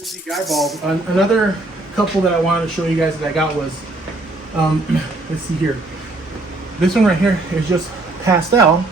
Jersey guy balls. Another couple that I wanted to show you guys that I got was, let's see here. This one right here is just Pastel,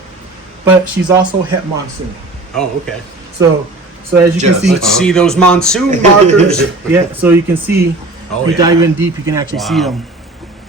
but she's also Het Monsoon. Oh, okay. So as you can see, let's see those monsoon markers. yeah. So you can see, Oh, if you dive in deep, you can actually see them.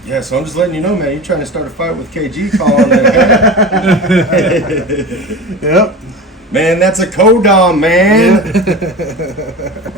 Yeah, so I'm just letting you know, man. You're trying to start a fight with KG calling that cat. Yep. Man, that's a codom, man.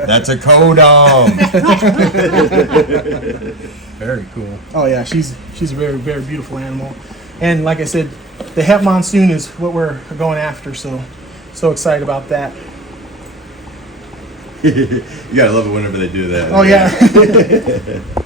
That's a codom. Very cool. Oh yeah, she's a very, very beautiful animal, and like I said, the Het Monsoon is what we're going after. So excited about that. You gotta love it whenever they do that. Oh yeah.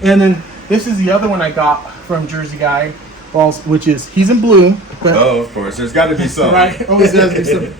And then this is the other one I got from Jersey Guy Balls, which is he's in blue. But Oh, of course. There's got to be some. right, always does be something.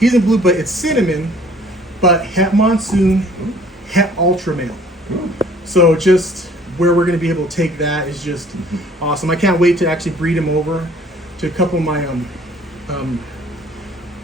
He's in blue, but it's cinnamon, but Het Monsoon, Het Ultra Male. So just where we're going to be able to take that is just awesome. I can't wait to actually breed him over to a couple of my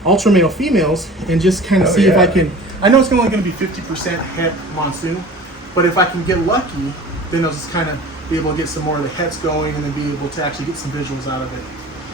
Ultra Male females and just kind of see if I can. I know it's only going to be 50% Het Monsoon, but if I can get lucky, then I'll just kind of be able to get some more of the hets going and then be able to actually get some visuals out of it.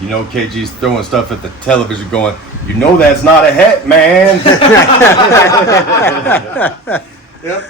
You know, KG's throwing stuff at the television going, you know that's not a het, man. Yep.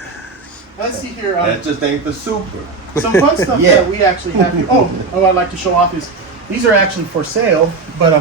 Let's see here. That just ain't the super. Some fun stuff that we actually have here. Oh, I'd like to show off is these are actually for sale, but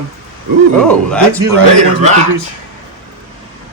Ooh, that's these are ready the to ones we rock. produce.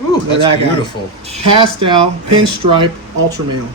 Ooh, That's that beautiful. Guy. Pastel, pinstripe, ultra male.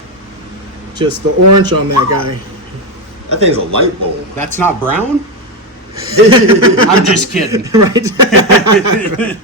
Just the orange on that guy. That thing's a light bulb. That's not brown? I'm just kidding. Right?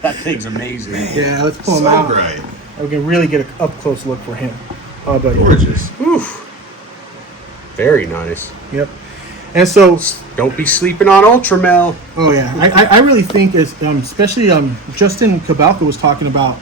That thing's amazing. Yeah, let's pull him So out. bright. We can really get an up close look for him. How about you? Gorgeous. Oof. Very nice. Yep. And so, Don't be sleeping on Ultramel. oh yeah, I really think is especially Justin Cabalca was talking about,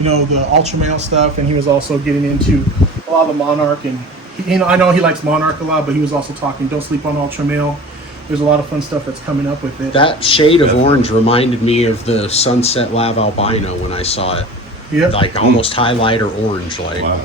you know, the ultra male stuff, and he was also getting into a lot of the monarch, and you know, I know he likes monarch a lot, but he was also talking don't sleep on ultra male. There's a lot of fun stuff that's coming up with it. That shade of orange reminded me of the Sunset Lav Albino when I saw it. Yep. Like almost highlighter orange. Like, Wow.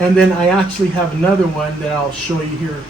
And then I actually have another one that I'll show you here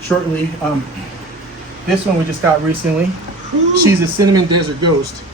shortly. This one we just got recently. She's a Cinnamon Desert Ghost.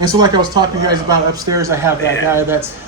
And so like I was talking to you guys about upstairs, I have that guy that's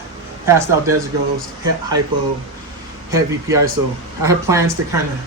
Passed Out Desert Ghost, Het Hypo, Het VPI. So I have plans to kind of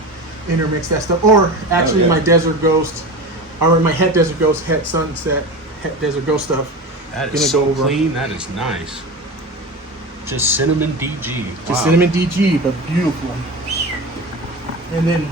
intermix that stuff. Or actually my Desert Ghost, or my Het Desert Ghost, Het Sunset, Het Desert Ghost stuff. that Gonna is go so over. clean. That is nice. Just cinnamon DG. Just Wow. cinnamon DG, but beautiful. And then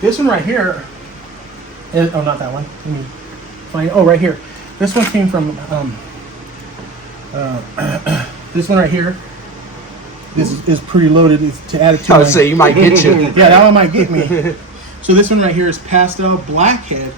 this one right here. Oh, not that one. Let me find. Oh, right here. This one came from this one right here. This is pretty loaded. It's to add it to. I would say you might get you. Yeah, that one might get me. So this one right here is Pastel, Blackhead,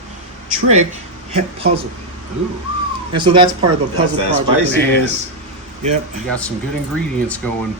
Trick, Het Puzzle. Ooh, And so that's part of the puzzle That's that project. spiciness. Yep. you got some good ingredients going.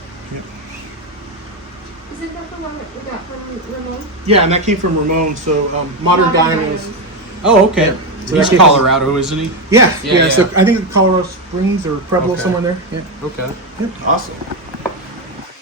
Isn't that the one that we got from Ramon? Yeah, and that came from Ramon. So Modern Diamonds. Oh, okay. So He's that came- Colorado, isn't he? Yeah, Yeah, yeah. So yeah. I think Colorado Springs or Pueblo, Okay. somewhere there. Yeah. Okay. Awesome.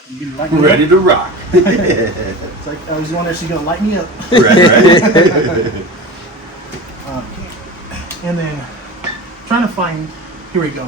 You can light me Ready up. to rock. It's like I was wondering if she's gonna light me up. right. And then trying to find. Here we go.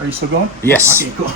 Are you still going? Yes. Okay, cool.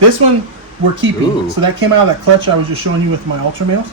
This one we're keeping. Ooh. So that came out of that clutch I was just showing you with my ultra males.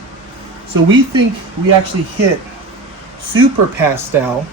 So we think we actually hit Super Pastel,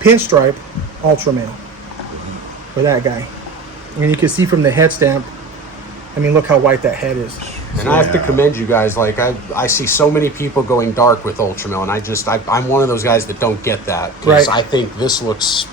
Pinstripe, Ultra Male for that guy. I mean, you can see from the head stamp. I mean, look how white that head is. And I have to commend you guys. Like I see so many people going dark with Ultramel, and I'm one of those guys that don't get that. 'Cause Right. I think this is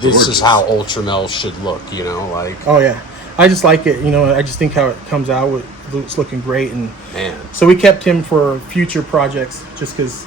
Gorgeous. how Ultramel should look. You know, like Oh yeah, I just like it. You know, I just think how it comes out. It's looking great, and man, so we kept him for future projects, just because,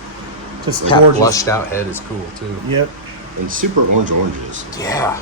just that gorgeous. blushed out head is cool too. Yep. And super oranges. Yeah.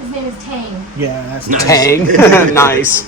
His name is Tang. Yeah, that's Tang, nice.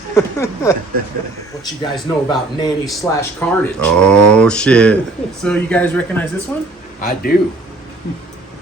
What you guys know about Nanny/Carnage? Oh shit. So you guys recognize this one? I do.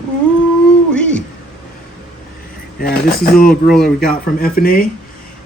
Ooh-wee. Yeah, this is a little girl that we got from F&A.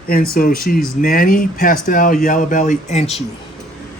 And so she's Nanny, Pastel, Yellow Belly, Enchi.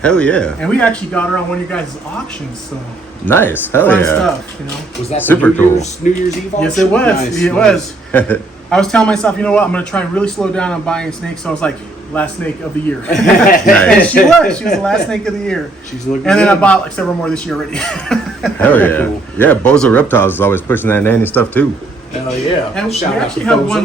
Hell yeah. And we actually got her on one of your guys' auctions, so Nice. Hell fun yeah. stuff, you know. Was that Super the New Year's Eve auction? Yes, it was. Nice, It nice. was. I was telling myself, you know what, I'm going to try and really slow down on buying snakes. So I was like, last snake of the year. And Nice. she was the last snake of the year. She's looking And then good. I bought like several more this year already. Hell yeah. Cool. Yeah, Bozo Reptiles is always pushing that nanny stuff too. Hell yeah. And Shout we out actually to have Bozo. one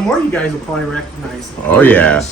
more you guys will probably recognize. Oh yeah.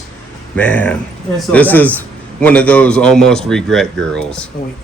Man. And so This that- is one of those almost regret girls. Oh, wait.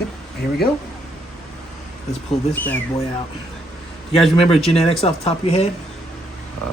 Yep, here we go. Let's pull this bad boy out. You guys remember genetics off the top of your head?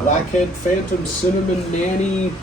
Blackhead, Phantom, Cinnamon, Nanny,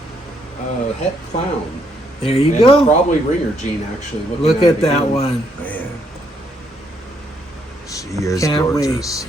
Het Clown. There you And go. probably Ringer Gene, actually. looking Look it at that again. one. Man. She is Can't gorgeous.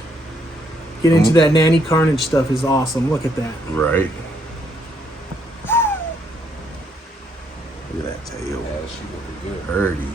Get into that nanny carnage stuff is awesome. Look at that. Right. Look at that tail. Yeah, she looking good. Purdy.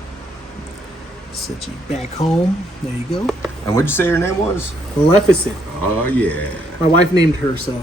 Set you back home. There you go. And what'd you say her name was? Maleficent. Oh yeah. My wife named her, so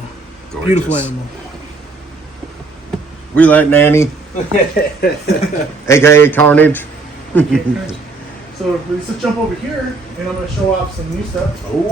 Gorgeous. beautiful animal. We like Nanny. AKA Carnage. So let's just jump over here, and I'm going to show off some new stuff. Ooh.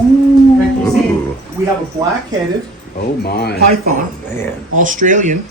And you Ooh. see, we have a black-headed Oh my. python, Man. Australian.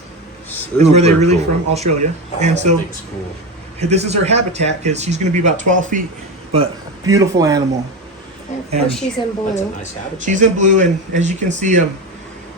Super Is where they're really cool. from, Australia. And so That thing's cool. this is her habitat because she's going to be about 12 feet, but beautiful animal. And of And course, she's in blue. That's a nice habitat. She's in blue, and as you can see,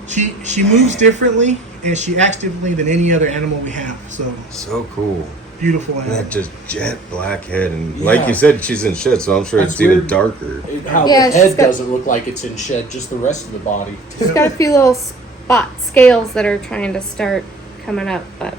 she moves differently, and she acts differently than any other animal we have. So So cool. beautiful And animal. that just jet black head, and Yeah. like you said, she's in shed, so I'm sure That's it's even weird. darker. How Yeah, the she's head got- doesn't look like it's in shed, just the rest of the body. She's got a few little spot scales that are trying to start coming up, but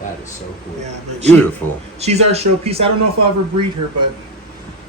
That is so cool. Yeah, but Beautiful. she's our showpiece. I don't know if I'll ever breed her, but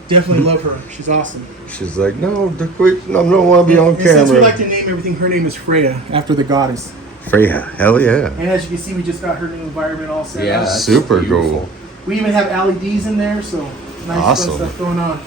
definitely love her. She's awesome. She's like, no, quit. I don't want to be on And since we camera. like to name everything, her name is Freya, after the goddess. Freya, hell yeah. And as you can see, we just got her new environment all set Yeah, up. that's Super beautiful. cool. We even have LEDs in there, so nice Awesome. fun stuff going on.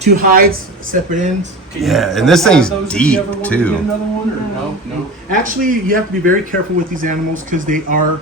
2 hides, separate ends. Can Yeah, you and this have thing's those if you deep, ever want too. To get another one, or no? No. Actually, you have to be very careful with these animals because they are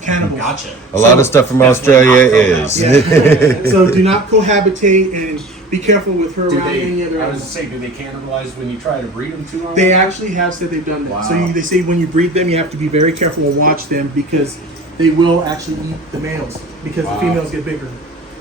cannibals. Gotcha. A lot of stuff from Australia is. Yeah. So do not cohabitate and be careful with her Do around any other I was animals. to say, do they cannibalize when you try to breed them too long? They actually have said they've done that. So Wow. they say when you breed them, you have to be very careful and watch them because they will actually eat the males because Wow. the females get bigger.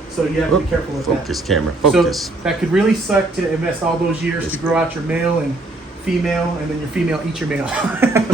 So you have to be careful with that. Focus, camera, focus. So that could really suck to invest all those years to grow out your male and female, and then your female eat your male.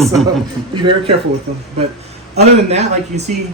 So be very careful with them. But other than that, like you see,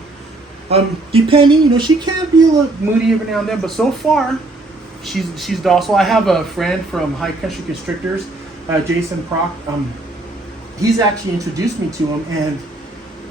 depending, she can be a little moody every now and then, but so far, she's docile. I have a friend from High Country Constrictors, Jason Proc. He's actually introduced me to him, and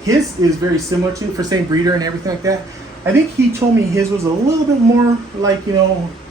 his is very similar to for same breeder and everything like that. I think he told me his was a little bit more like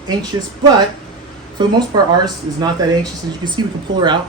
anxious, but for the most part, ours is not that anxious. As you can see, we can pull her out.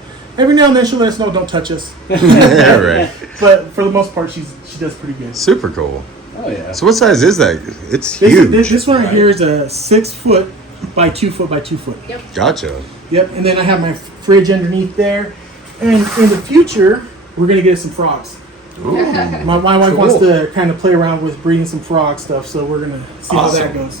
Every now and then, she'll let us know, "Don't touch us." Yeah, right. But for the most part, she does pretty good. Super cool. Oh yeah. So what size is that? It's huge. This one right here is a 6 foot by 2 foot by 2 foot. Gotcha. Yep, and then I have my fridge underneath there. And in the future, we're gonna get some frogs. My wife wants to kind of play around with breeding some frog stuff, so we're gonna see how that Awesome. goes.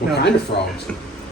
What No. kind of frogs?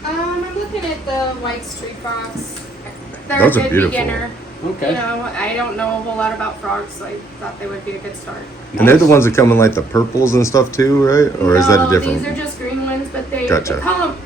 I'm looking at the white street frogs. They're Those a are good beautiful. beginner. Okay. I don't know a whole lot about frogs, so I thought they would be a good start. And they're the ones that come in like the purples and stuff too, right? Or is that a different? These are just green ones, but they Gotcha. call them.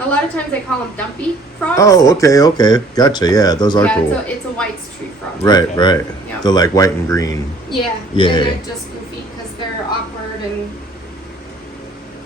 A lot of times they call them dumpy frogs. Oh, okay. Gotcha. Yeah, those are yeah, cool. it's a white street frog. Right, Okay. right. Yeah. They're like white and green. Yeah. Yeah. And they're just goofy because they're awkward and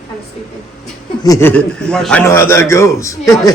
kind of stupid. You wanna show I know off how that goes. Show off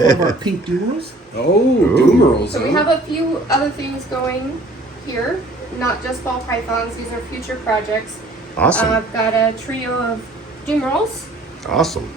one of our pink duos. Oh, Ooh. doomerals. So we have a few other things going here, not just ball pythons. These are future projects. Awesome. I've got a trio of doom rolls, Awesome.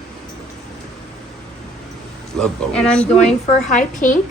Love those. and I'm going for high pink.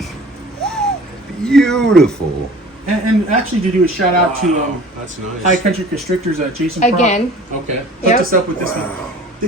Beautiful. And actually, to do a shout out to That's nice. High Country Constrictors, Jason Proc Again, Okay. hooked Yep. us up with this one.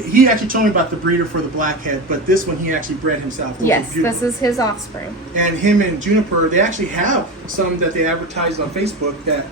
He actually told me about the breeder for the Blackhead, but this one he actually bred himself. Yes, this is his offspring. And him and Juniper, they actually have some that they advertised on Facebook that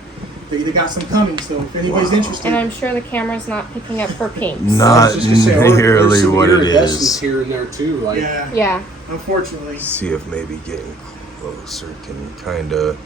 they got some coming. So if anybody's interested, And I'm sure the camera's not picking up for pinks. Not nearly what it Iridescence is. here and there too. Like, yeah, Yeah. unfortunately. See if maybe getting closer can kind of.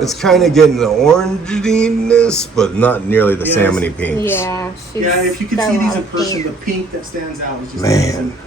It's kind of getting the orangeiness, but not nearly the Yes. salmony pinks. Yeah. She's Yeah, if you can got see a these lot in of person, pink. the pink that stands out is just Man. amazing.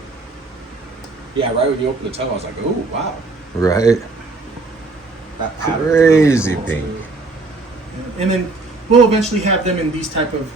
yeah, right when you open the tunnel, I was like, oh wow. Right? That pattern. Crazy pink. And then we'll eventually have them in these type of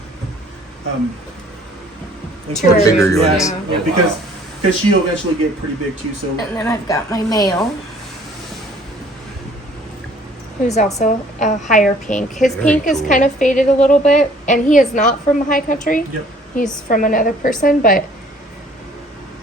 Tours, Bigger yeah, units. yeah, because she'll eventually get pretty big too. So And then I've got my male, who's also a higher pink. His Very pink is cool. kind of faded a little bit, and he is not from the high country. yep. He's from another person, but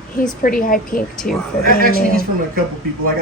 he's pretty high pink too for being Actually, male. he's from a couple people. Like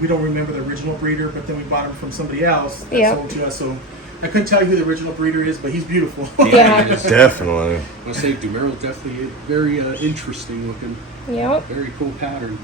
we don't remember the original breeder, but then we bought him from somebody else that Yeah. sold to us. So I couldn't tell you who the original breeder is, but he's beautiful. Yeah. Definitely. I say Dumero's definitely very interesting looking. Yep. Very cool pattern.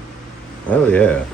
Oh yeah.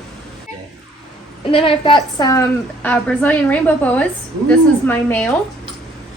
And then I've got some Brazilian rainbow boas. This is my male.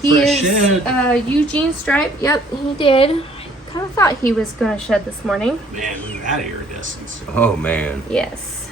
He Fresh is shed. Eugene stripe. Yep, he did. Kind of thought he was gonna shed this morning. Man, look at that iridescence. Oh man. Yes.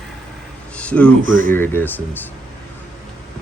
Super iridescence.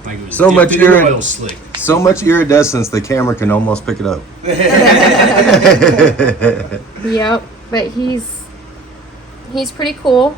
Like it was So dipped much in an irid- oil slick. So much iridescence the camera can almost pick it up. Yep. But he's pretty cool.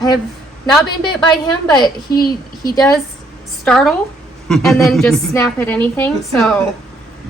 I have not been bit by him, but he does startle and then just snap at anything. So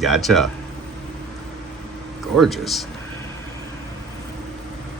Gotcha. Gorgeous.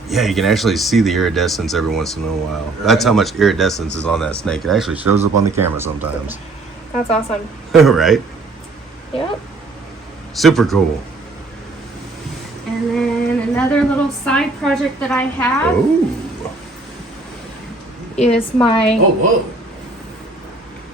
Yeah, you can actually see the iridescence every once in a while. That's how much iridescence is on that snake. It actually shows up on the camera sometimes. that's awesome. Right? Yep. Super cool. And then another little side project that I have Oh. is my Oh, whoa.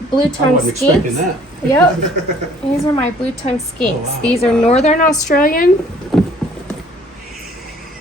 blue I tongue wasn't expecting skinks. that. Yep. These are my blue tongue skinks. Oh, wow. These are northern Australian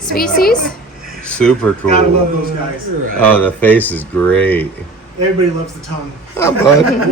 species. Super Gotta love cool. those guys. Oh, the face is great. Everybody loves the tongue.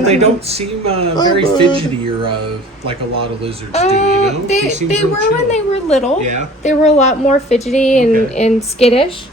They don't seem very fidgety or like a lot of lizards do, you know? They seem were real when chill. they were little. Yeah. They were a lot more fidgety and, Okay. and skittish.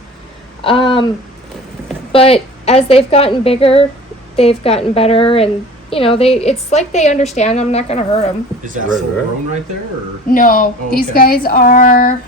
But as they've gotten bigger, they've gotten better, and you know, it's like they understand I'm not gonna hurt them. Is that Right, full right. grown right there? Or? No, Oh, these okay. guys are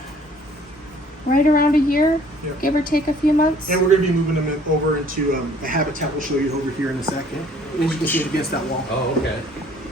right around a year, Yeah. give or take a few months. And we're going to be moving them over into a habitat we'll show you over here in a second. And you can see it against that wall. Oh, okay.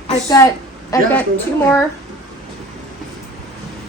I've got Yeah, let's go two that more.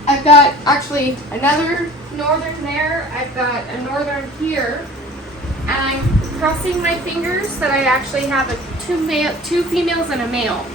I've got actually another northern there. I've got a northern here, and I'm crossing my fingers that I actually have two females and a male.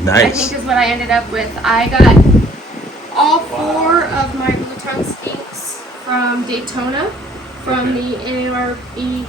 I Nice. think is what I ended up with. I got all four of my blue tongue skinks from Daytona, from the NARB,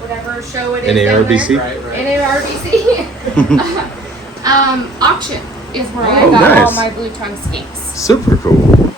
whatever show it is. NARBC? Right, right. NARBC. Auction is where I Oh, got all nice. my blue tongue skinks. Super cool.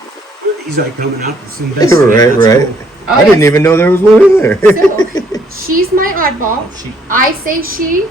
He's like coming out to some Right, right. Oh, I didn't even know there was one in there. So, she's my oddball. She, I say she.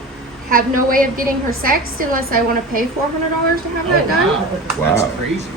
Have no way of getting her sexed unless I want to pay $400 to have that done. Wow. That's crazy.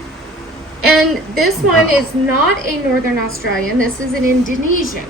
And this one is not a Northern Australian. This is an Indonesian.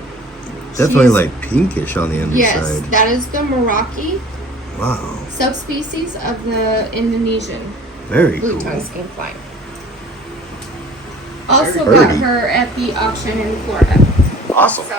Definitely She's- like pinkish on the underside. Yes, that is the Meraki Wow. subspecies of the Indonesian Very blue cool. tongue skink fly. Also Very got pretty. her at the auction in Florida. Awesome. So,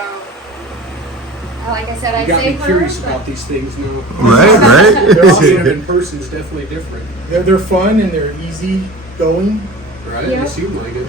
like I said, I You got say me her. curious but- about these things now. Right, Seeing them right. in person is definitely different. They're fun and they're easy going. Right? Yeah. They seem like it.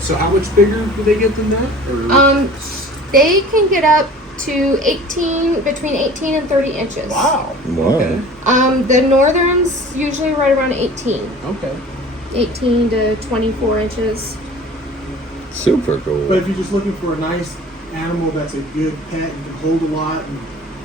So how much bigger do they get than that? Or? They can get up to between 18 and 30 inches. Wow. Okay. Wow. The Northerns usually right around 18. Okay. 18 to 24 inches. Super But cool. if you're just looking for a nice animal that's a good pet and can hold a lot, and,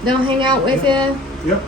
They'll hang out with you. yep,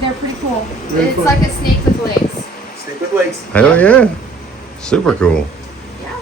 They're pretty cool. Very It's fun. like a snake with legs. snake with legs. Hell yeah. Super cool. Yeah.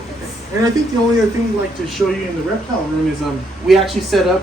And I think the only other thing we'd like to show you in the reptile room is we actually set up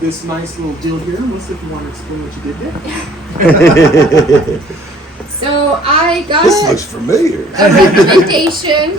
this nice little deal here. Let's see if you want to explain what you did there. So I got This looks familiar. a recommendation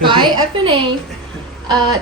by FNA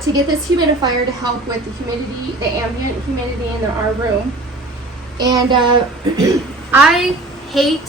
to get this humidifier to help with the humidity, the ambient humidity in our room. And I hate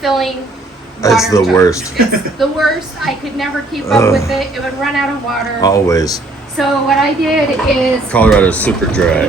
filling water That's the jars. worst. It's the worst. I could never keep up with it. It would run out of water. Always. So what I did is, Colorado's super dry.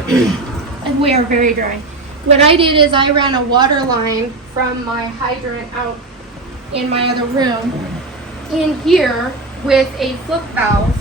and we are very dry. What I did is I ran a water line from my hydrant out in my other room in here with a flip valve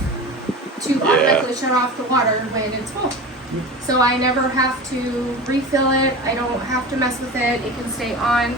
to automatically shut off the water when it's full. So I never have to refill it. I don't have to mess with it. It can stay on.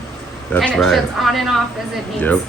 That's and it right. shuts on and off as it needs. Yep.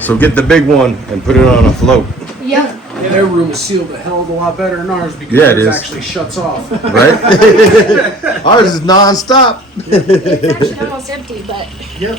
So get the big one and put it on a float, Yep. Yeah, their room is sealed a hell of a lot better than ours because Yeah, it theirs is. actually shuts off. right? Ours is non-stop. It's actually almost empty, but Yep.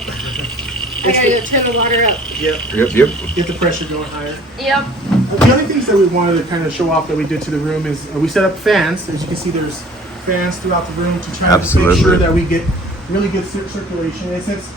I gotta go turn the water up. Yep. Yep. Get the pressure going higher. Yep. The other things that we wanted to kind of show off that we did to the room is we set up fans. As you can see, there's fans throughout the room to try to just make Absolutely. sure that we get really good circulation. And since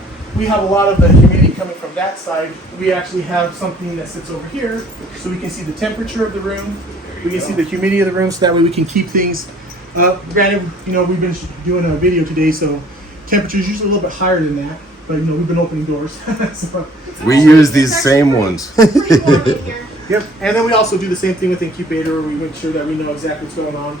we have a lot of the humidity coming from that side, we actually have something that sits over here so we can see the temperature of the room. We can see the humidity of the room, so that way we can keep things up. Granted, you know, we've been doing a video today, so temperature is usually a little bit higher than that. But you know, we've been opening doors. So, We use these same ones. Pretty warm in here. yep. And then we also do the same thing with incubator, where we make sure that we know exactly what's going on.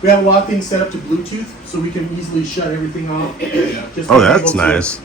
We have a lot of things set up to Bluetooth, so we can easily shut everything off. Just Oh, being that's able to, nice.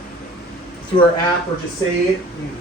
through our app, or just say it, and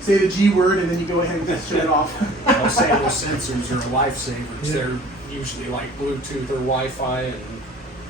say the G word, and then you go ahead and just shut it off. Those sensors are lifesavers. They're usually like Bluetooth or Wi-Fi and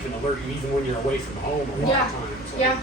can alert you even when you're away from home a lot Yeah. of times. So. Yeah.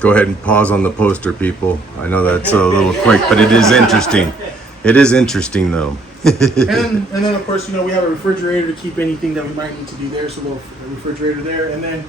Go ahead and pause on the poster, people. I know that's a little quick, but it is interesting. It is interesting, though. and then of course, you know, we have a refrigerator to keep anything that we might need to do there. So a little refrigerator there, and then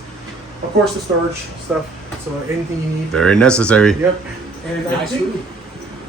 of course the storage stuff. So anything you need. Very necessary. Yep. And Nice food.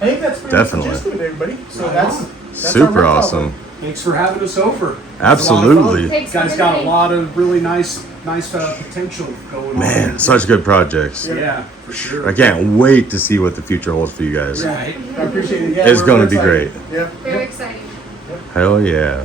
I think that's pretty Definitely. much the gist of it, everybody. So Right that's on. our Super reptile awesome. room. Thanks for having us over. Absolutely. Thanks for Guys got a visiting. lot of really nice potential going on. Man, such good projects. Yeah, for sure. I can't wait to see what the future holds for you guys. Right. I appreciate it. Yeah, It's we're gonna excited. be great. Yep. Very exciting. Hell yeah.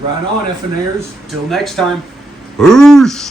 Right on, FNAers. Till next time. Peace.